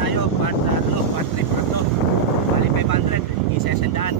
tayo, part 3 part 2. Bali 500, isesendaan.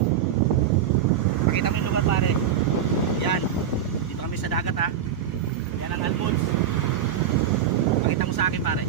Pakita mo yung lugar pare. Yan, dito kami sa dagat ha. Yan ang Almonds. Pakita mo sa akin pare.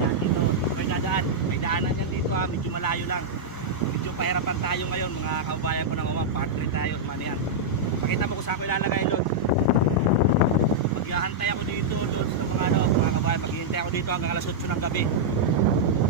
Yan dito, may dadaan. May daanan yan dito ha, medyo malayo lang. Medyo pahirapan tayo ngayon mga kababayan ko na mga part 3 tayo. Manihan. Pakita mo kung saan ko ilalagay doon. Maghihantay ako dito doon sa mga mga kababayan. Maghihintay ako dito hanggang alas 8 ng gabi.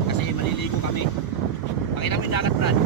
Kasi maliligo kami. Pakita mo yung dagat Brad.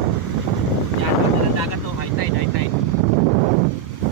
Yan, pagka ng dagat to, high tide, high tide.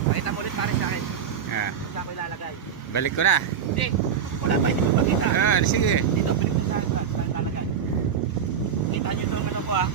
Pakita mo ulit pare sa akin. Kung saan ko ilalagay. Balik ko na. Hindi, wala pa, hindi mo pakita. Sige. Dito, pinipin sa akin Brad, saan ilalagay. Kita nyo itong ano ko ha.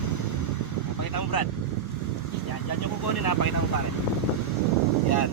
Pakita mo Brad. Yan, dyan yung kukunin ha, pakita mo pare. Yan.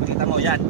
Pakita mo, yan.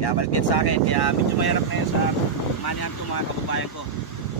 Kaya balik din sa akin, kaya medyo mahirap ngayon sa manihan to mga kababayan ko.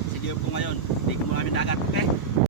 Sige po ngayon, hindi ko mo namin dagat.